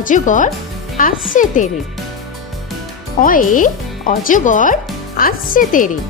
অজগর আসছে তেরে। অয়ে অজগর আসছে তেরে।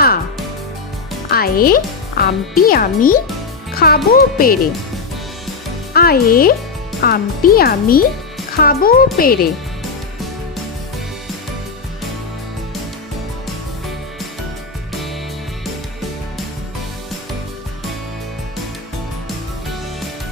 আ আয়ে আমটি আমি খাবো পেরে। আয়ে আমটি আমি খাবো পেরে।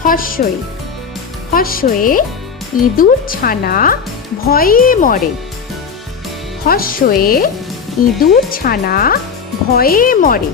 হর্ষই হর্ষয়ে ইঁদুর ছানা ভয়ে মরে। হর্ষয়ে ইঁদুর ছানা ভয়ে মরে।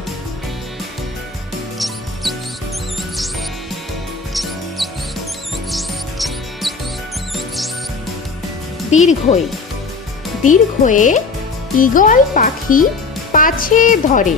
দীর্ঘই দীর্ঘয়ে ঈগল পাখি পাছে ধরে।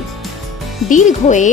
দীর্ঘয়ে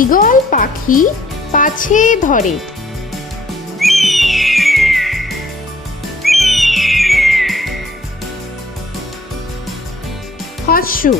ঈগল পাখি পাছে ধরে। হর্ষু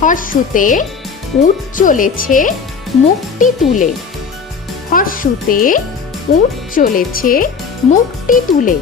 হর্ষুতে উট চলেছে মুখটি তুলে। হর্ষুতে উট চলেছে মুখটি তুলে।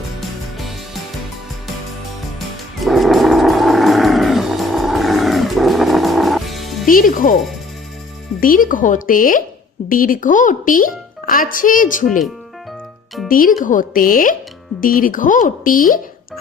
দীর্ঘ দীর্ঘতে দীর্ঘটি আছে ঝুলে। দীর্ঘতে দীর্ঘটি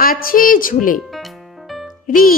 আছে ঝুলে। রি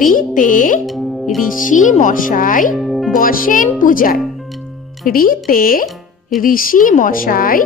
রিতে ঋষি মশাই বসেন পূজায়। রিতে ঋষি মশাই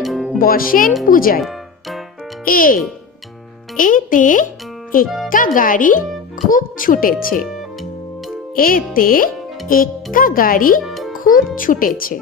বসেন পূজায়। এ এতে এক্কা গাড়ি খুব ছুটেছে। এতে এক্কা গাড়ি খুব ছুটেছে।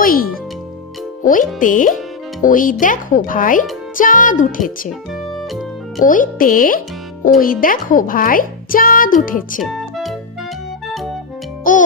ওই ওইতে ওই দেখো ভাই চাঁদ উঠেছে। ওইতে ওই দেখো ভাই চাঁদ উঠেছে। ও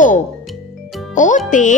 ওতে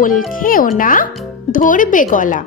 ওল খেও না ধরবে গলা।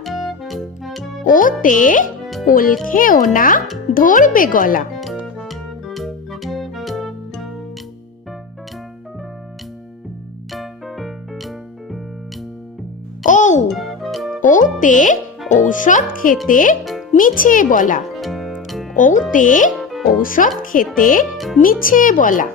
ওতে ওল খেও না ধরবে গলা। ঔ ওতে ঔষধ খেতে মিছে বলা। ওতে ঔষধ খেতে মিছে বলা।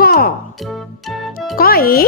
ক কয়ে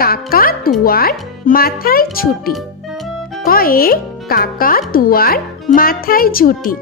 কাকা তুয়ার মাথায় ছুটি। কয়ে কাকা তুয়ার মাথায় ঝুটি।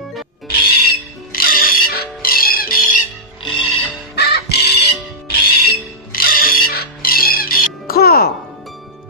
খ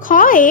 খয়ে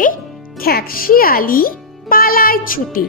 খ্যাকশিয়ালি পালায় ছুটি।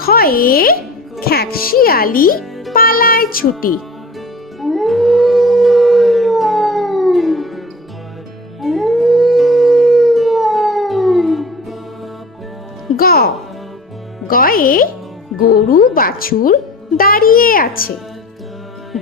খয়ে খ্যাকশিয়ালি পালায় ছুটি। গ গয়ে গরু বাছুর দাঁড়িয়ে আছে।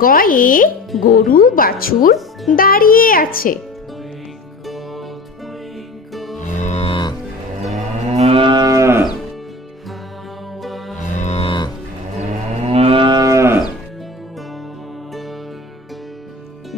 গয়ে গরু বাছুর দাঁড়িয়ে আছে।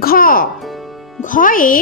ঘ ঘয়ে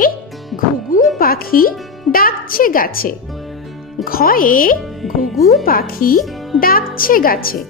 ঘুঘু পাখি ডাকছে গাছে। ঘয়ে ঘুঘু পাখি ডাকছে গাছে।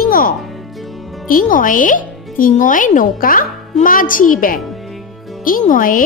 ইঙ ইঙয়ে ইঙয়ে নৌকা মাঝি ব্যাং। ইঙয়ে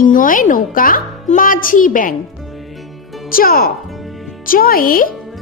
ইঙয়ে নৌকা মাঝি ব্যাং। চ চয়ে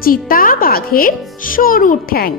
চিতা বাঘের সরু ঠ্যাং।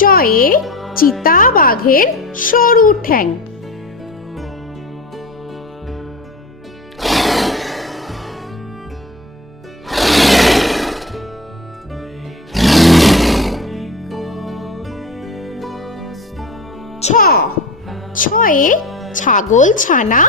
চয়ে চিতা বাঘের সরু ঠ্যাং। ছ ছয়ে ছাগল ছানা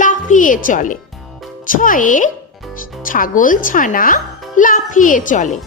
লাফিয়ে চলে। ছয়ে ছাগল ছানা লাফিয়ে চলে।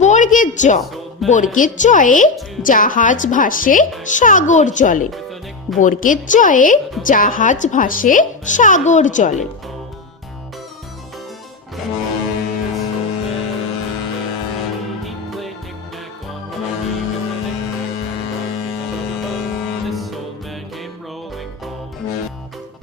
বর্গের জ, বর্গের জয়ে জাহাজ ভাসে সাগর জলে। বর্গের জয়ে জাহাজ ভাসে সাগর জলে।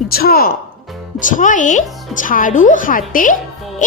ঝ, ঝয়ে ঝাড়ু হাতে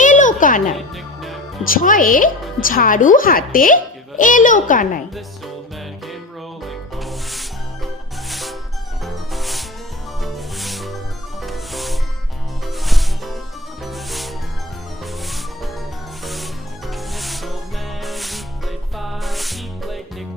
এলো কানাই। ঝয়ে ঝাড়ু হাতে এলো কানাই।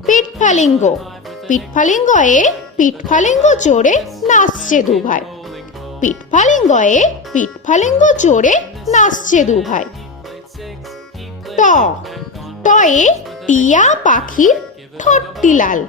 পিঠফালিঙ্গ, পিঠফালিঙ্গয়ে পিঠফালিঙ্গ জোরে নাচছে দুভাই। পিঠফালিঙ্গয়ে পিঠফালিঙ্গ জোরে নাচছে দুভাই। ট, টয়ে টিয়া পাখির ঠোঁটটি লাল।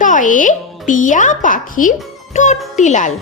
টয়ে টিয়া পাখির ঠোঁটটি লাল।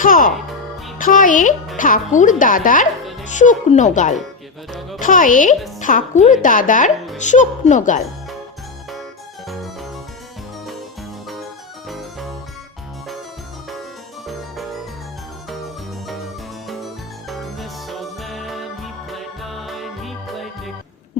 ঠ, ঠয়ে ঠাকুর দাদার শুকনো গাল। ঠয়ে ঠাকুর দাদার শুকনো গাল।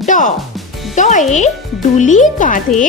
ড, ডয়ে ডুলি কাঁধে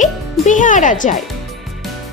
বেহারা যায়।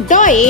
ডয়ে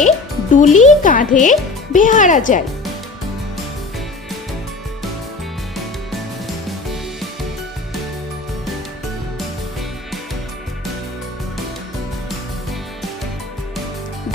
ডুলি কাঁধে বেহারা যায়।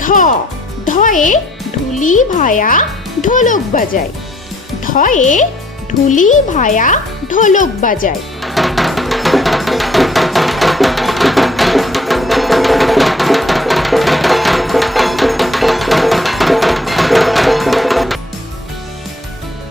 ঢ, ঢয়ে ঢুলি ভায়া ঢোলক বাজায়। ঢয়ে ঢুলি ভায়া ঢোলক বাজায়।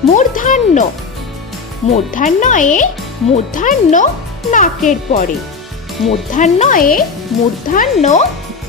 মূর্ধন্য, মূর্ধন্যয়ে মূর্ধন্য নাকের পরে। মূর্ধন্যয়ে মূর্ধন্য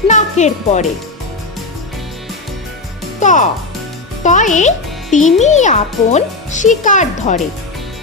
নাকের পরে। ত, তয়ে তিনি আপন শিকার ধরে।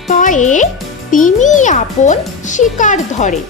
তয়ে তিনি আপন শিকার ধরে।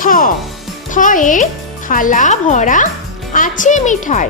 থ, থয়ে থালা ভরা আছে মিঠাই।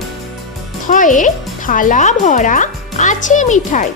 থয়ে থালা ভরা আছে মিঠাই।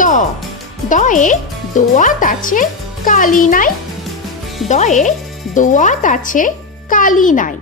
দ, দয়ে দোয়াত আছে কালি নাই। দয়ে দোয়াত আছে কালি নাই।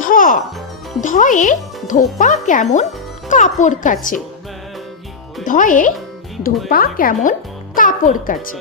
ধ, ধয়ে ধোপা কেমন কাপড় কাচে। ধয়ে ধোপা কেমন কাপড় কাচে।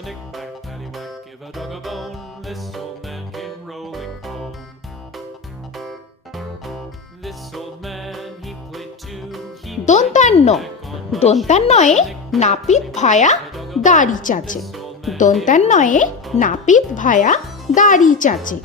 দন্তান্ন, দন্তান্নয়ে নাপিত ভায়া দাড়ি চাচে। দন্তান্নয়ে নাপিত ভায়া দাড়ি চাচে।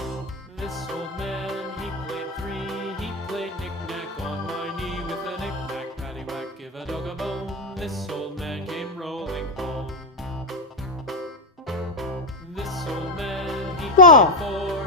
প,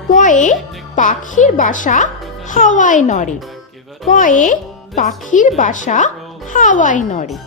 পয়ে পাখির বাসা হাওয়ায় নড়ে। পয়ে পাখির বাসা হাওয়ায় নড়ে।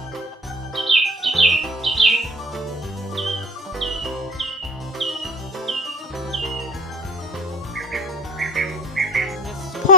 ফ,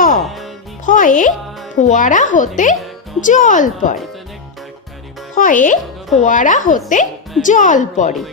ফয়ে ফোয়ারা হতে জল পড়ে। ফয়ে ফোয়ারা হতে জল পড়ে।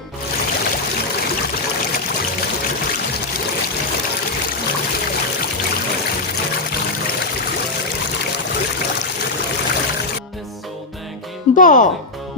ব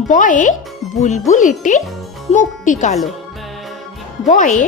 বয়ে বুলবুলিটির মুখটি কালো। বয়ে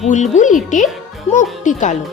বুলবুলিটির মুখটি কালো।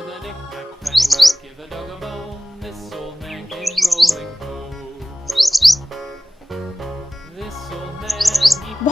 ভ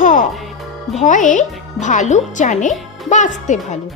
ভয়ে ভালুক জানে বাঁচতে ভালো।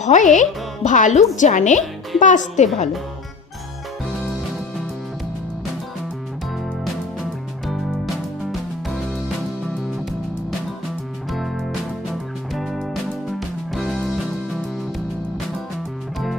ভয়ে ভালুক জানে বাঁচতে ভালো।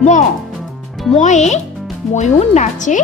ম ময়ে ময়ূর নাচে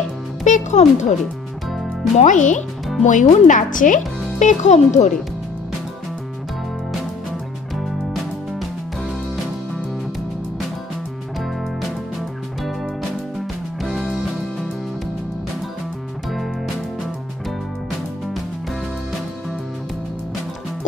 পেখম ধরে। ময়ে ময়ূর নাচে পেখম ধরে।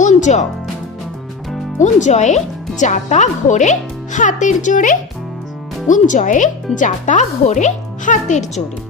উঞ্জ উঞ্জয়ে যাতা ঘোরে হাতের জোরে। উঞ্জয়ে যাতা ঘোরে হাতের জোরে।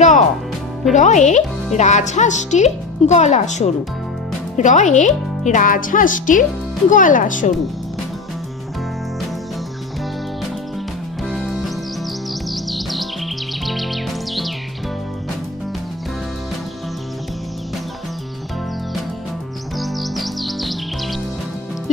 র রয়ে রাজহাঁসটির গলা সরু। রয়ে রাজহাঁসটির গলা সরু।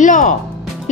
ল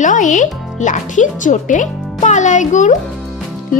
লয়ে লাঠির চোটে পালায় গরু।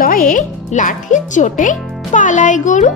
লয়ে লাঠির চোটে পালায় গরু।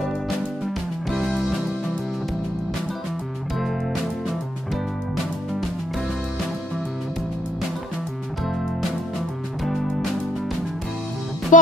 ব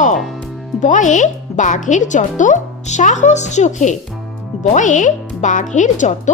বয়ে বাঘের যত সাহস চোখে। বয়ে বাঘের যত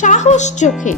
সাহস চোখে।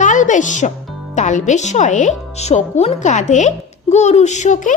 তালবেশ্য তালবেশ্যয়ে শকুন কাঁধে গরুর শোকে।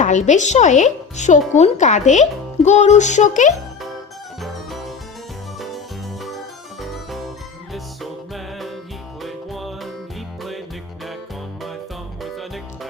তালবেশ্যয়ে শকুন কাঁধে গরুর শোকে।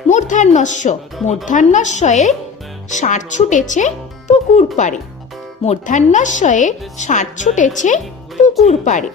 মূর্ধন্যস্য মূর্ধন্যস্বয়ে ষাঁড় ছুটেছে পুকুর পাড়ে। মূর্ধন্যস্বয়ে ষাঁড় ছুটেছে পুকুর পাড়ে।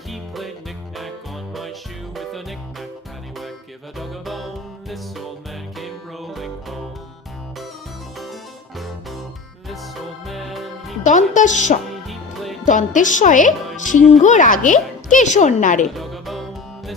দন্তস্ব দন্তেশ্বয়ে সিংহর আগে কেশর নাড়ে।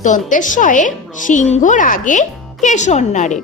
দন্তেশ্বয়ে সিংহর আগে কেশর নাড়ে।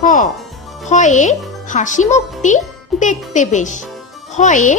হ হয়ে হাসি মুখটি দেখতে বেশ। হয়ে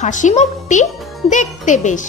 হাসি মুখটি দেখতে বেশ।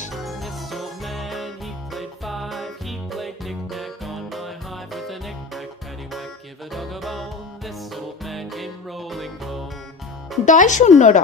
ডয় শূন্য র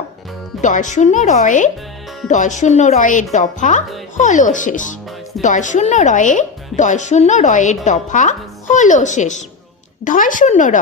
ডয় শূন্য রয়ে ডয় শূন্য রয়ের দফা হলো শেষ। ডয় শূন্য রয়ে ডয় শূন্য রয়ের দফা হলো শেষ। ঢয় শূন্য র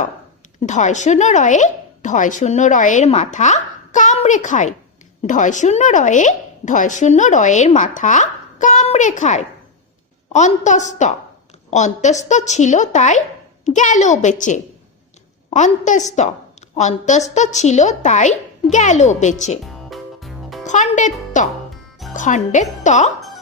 ঢয় শূন্য রয়ে ঢয় শূন্য রয়ের মাথা কামড়ে খায়। ঢয় শূন্য রয়ে ঢয় শূন্য রয়ের মাথা কামড়ে খায়। অন্তস্থ অন্তস্থ ছিল তাই গেল বেঁচে। অন্তস্থ অন্তস্থ ছিল তাই গেল বেঁচে। খণ্ডেত্ব খণ্ডেত্ব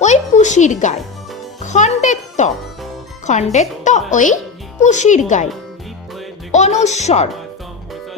ওই পুষির গায়। খণ্ডেত্ব খণ্ডেত্ব ওই পুষির গায়। অনুস্বর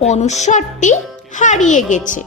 অনুস্বরটি হারিয়ে গেছে।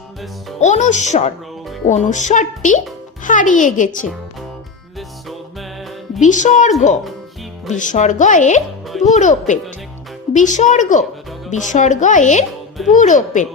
অনুস্বর অনুস্বরটি হারিয়ে গেছে। বিসর্গ বিসর্গ এর বুড়ো পেট। বিসর্গ বিসর্গ এর বুড়ো পেট।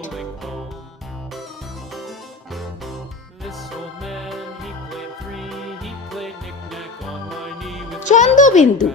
চন্দ্রবিন্দু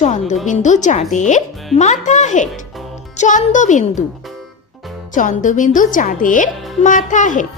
চন্দ্রবিন্দু চাঁদের মাথা হেট। চন্দ্রবিন্দু চন্দ্রবিন্দু চাঁদের মাথা হেড।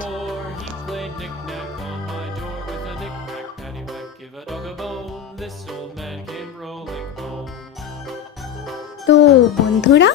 তো বন্ধুরা,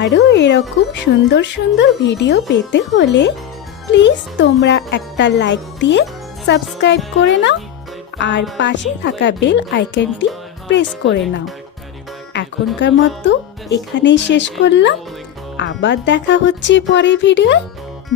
আরও এরকম সুন্দর সুন্দর ভিডিও পেতে হলে প্লিজ তোমরা একটা লাইক দিয়ে সাবস্ক্রাইব করে নাও আর পাশে থাকা বেল আইকনটি প্রেস করে নাও। এখনকার মতো এখানেই শেষ করলাম, আবার দেখা হচ্ছে পরের ভিডিও।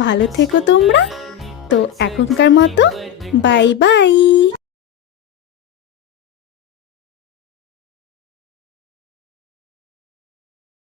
ভালো থেকো তোমরা। তো এখনকার মতো বাই বাই।